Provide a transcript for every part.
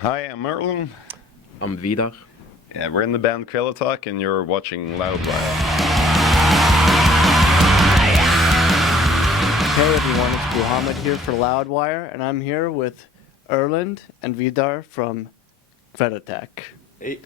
Hi, I'm Merlin. I'm Vidar. Yeah, we're in the band Kvelertak, and you're watching Loudwire. Hey everyone, it's Muhammad here for Loudwire, and I'm here with Erland and Vidar from Kvelertak. Hey.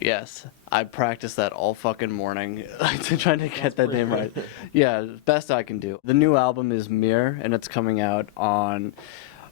Yes, I practiced that all fucking morning to trying to get that name right. Yeah, best I can do. The new album is Meir, and it's coming out on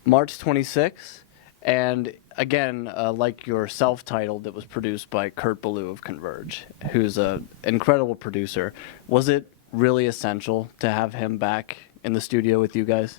March 26th. And again, like your self-titled that was produced by Kurt Ballou of Converge, who's an incredible producer. Was it really essential to have him back in the studio with you guys?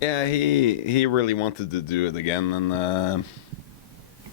Yeah, he really wanted to do it again, and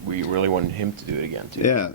We really wanted him to do it again, too. yeah.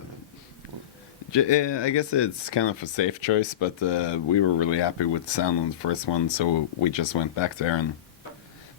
I guess it's kind of a safe choice, but we were really happy with the sound on the first one, so we just went back there, and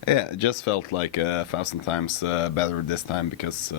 yeah, it just felt like 1,000 times better this time, because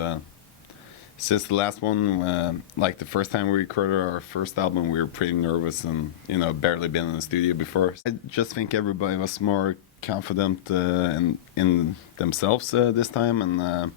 since the last one, like the first time we recorded our first album, we were pretty nervous and, barely been in the studio before. I just think everybody was more confident in themselves this time, and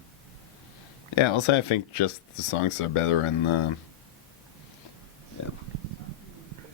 yeah, also I think just the songs are better, and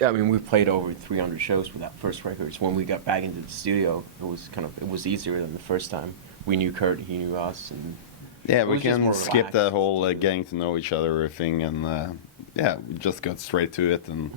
Yeah, I mean, we played over 300 shows with that first record. So when we got back into the studio, it was easier than the first time. We knew Kurt, he knew us, and yeah, it we was just can more skip relaxed. that whole getting to know each other thing, and yeah, we just got straight to it. And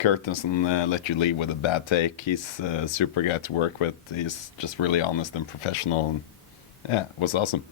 Kurt doesn't let you leave with a bad take. He's a super guy to work with. He's just really honest and professional, and yeah, it was awesome.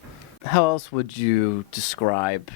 How else would you describe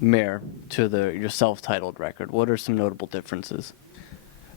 Meir to your self-titled record? What are some notable differences?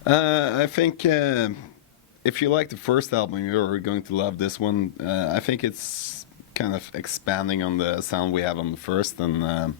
I think if you like the first album, you're going to love this one. I think it's kind of expanding on the sound we have on the first, and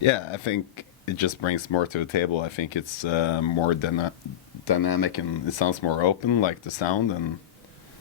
yeah, I think it just brings more to the table. I think it's more dynamic, and it sounds more open, like the sound. And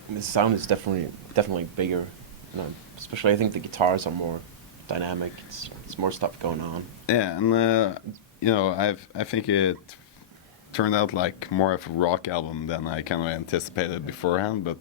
the sound is definitely bigger. Especially, I think the guitars are more dynamic. It's more stuff going on. yeah, and I think it turned out like more of a rock album than I kind of anticipated beforehand. But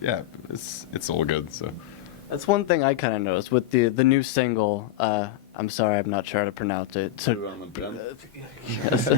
yeah, it's all good. So That's one thing I kind of noticed with the new single. I'm sorry, I'm not sure how to pronounce it. Yes,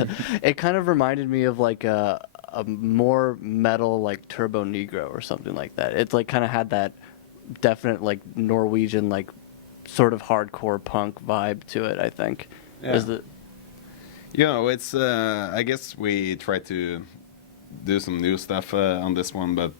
it kind of reminded me of like a more metal, like Turbo Negro or something like that. It's like kind of had that definite like Norwegian, like sort of hardcore punk vibe to it, I think. Yeah. Is it? It's I guess we try to do some new stuff on this one, but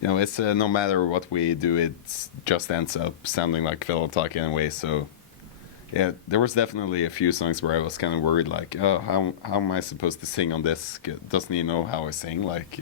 it's no matter what we do, it just ends up sounding like Kvelertak anyway. So yeah, there was definitely a few songs where I was kind of worried, like, oh, how am I supposed to sing on this? Doesn't he know how I sing? Like,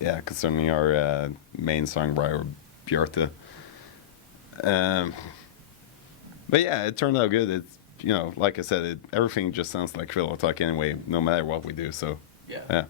yeah, concerning our main songwriter Bjarte. But yeah, it turned out good. It's like I said, everything just sounds like Kvelertak anyway, no matter what we do. So yeah.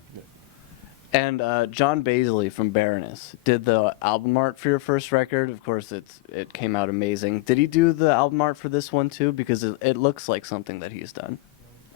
And John Baisley from Baroness did the album art for your first record. Of course, it came out amazing. Did he do the album art for this one too? Because it looks like something that he's done.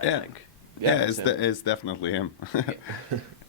Yeah. I think. Yeah, it's definitely him.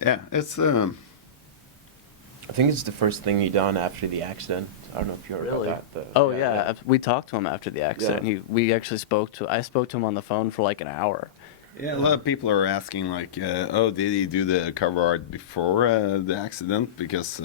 Yeah, it's I think it's the first thing he done after the accident. I don't know if you heard about that. Oh yeah, we talked to him after the accident. Yeah. We actually I spoke to him on the phone for like an hour. yeah. A lot of people are asking, like, oh, did he do the cover art before the accident? Because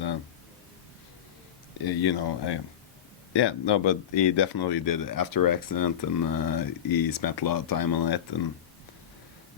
yeah, no, but he definitely did it after accident, and he spent a lot of time on it, and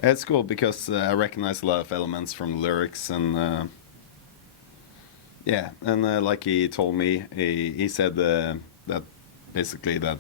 it's cool because I recognize a lot of elements from the lyrics, and yeah, and like he told me, he said that basically that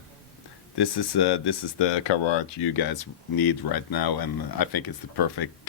this is the cover art you guys need right now, and I think it's the perfect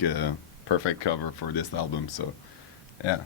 cover for this album. So yeah,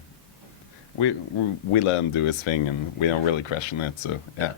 we let him do his thing, and we don't really question it. So yeah.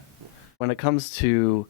When it comes to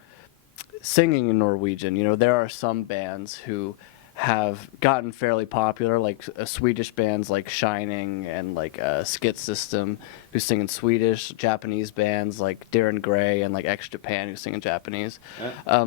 singing in Norwegian, there are some bands who have gotten fairly popular, like Swedish bands like Shining and like Skit System, who sing in Swedish, Japanese bands like Darren Gray and like X Japan, who sing in Japanese. Yeah.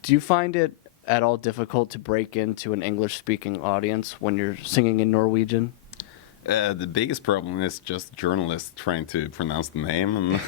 Do you find it at all difficult to break into an English-speaking audience when you're singing in Norwegian? The biggest problem is just journalists trying to pronounce the name, and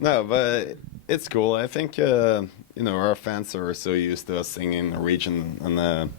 No, but it's cool. I think our fans are so used to us singing Norwegian, and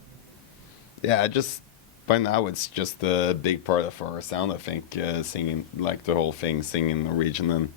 yeah, just by now it's just a big part of our sound. I think singing like the whole thing, singing Norwegian, and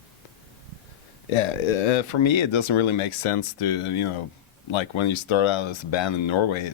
yeah, for me it doesn't really make sense to like when you start out as a band in Norway,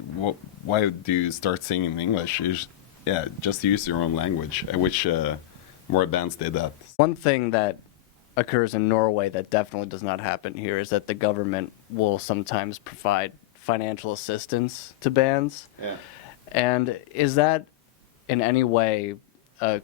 why do you start singing in English? Yeah, just use your own language. I wish more bands did that. One thing that occurs in Norway that definitely does not happen here is that the government will sometimes provide financial assistance to bands. Yeah. And is that in any way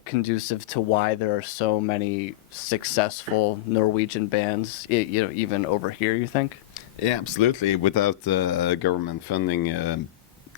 conducive to why there are so many successful Norwegian bands, even over here, you think? Yeah, absolutely. Without government funding, a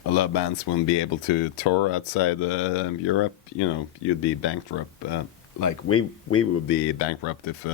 lot of bands wouldn't be able to tour outside Europe. You'd be bankrupt. Like we would be bankrupt if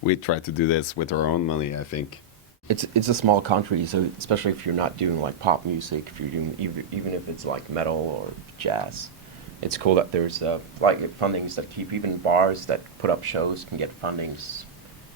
we tried to do this with our own money, I think. It's a small country, so especially if you're not doing like pop music, if you're doing even if it's like metal or jazz, it's cool that there's like fundings that keep even bars that put up shows can get fundings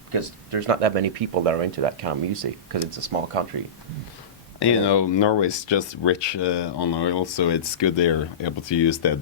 because there's not that many people that are into that kind of music because it's a small country. Norway's just rich on oil, so it's good they're able to use that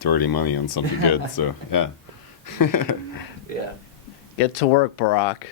dirty money on something good. So yeah. Yeah. Get to work, Barack.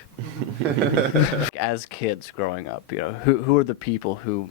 As kids growing up, who are the people who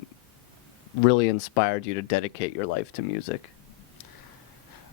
really inspired you to dedicate your life to music?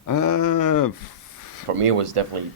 For me, it was definitely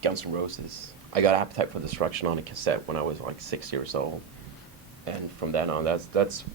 Guns N' Roses. I got Appetite for Destruction on a cassette when I was like 6 years old, and from then on, that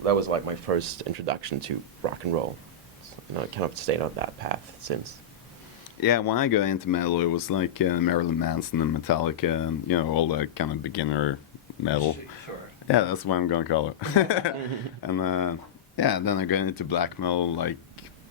was like my first introduction to rock and roll. So, I kind of stayed on that path since. Yeah, when I got into metal, it was like Marilyn Manson and Metallica, and all the kind of beginner metal. Sure. Yeah, that's what I'm gonna call it. And yeah, then I got into black metal, like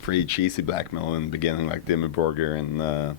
pretty cheesy black metal in the beginning, like Dimmu Borgir and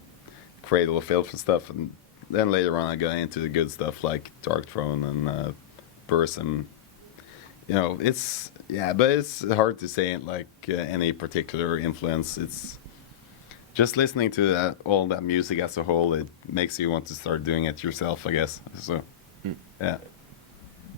Cradle of Filth and stuff. And then later on, I got into the good stuff like Dark Throne and Burst. And but it's hard to say like any particular influence. It's just listening to all that music as a whole, it makes you want to start doing it yourself, I guess. So, yeah.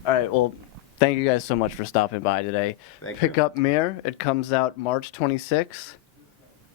All right, well, thank you guys so much for stopping by today. Thank Pick you. up Meir. It comes out March 26th.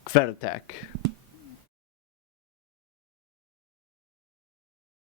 Kvelertak.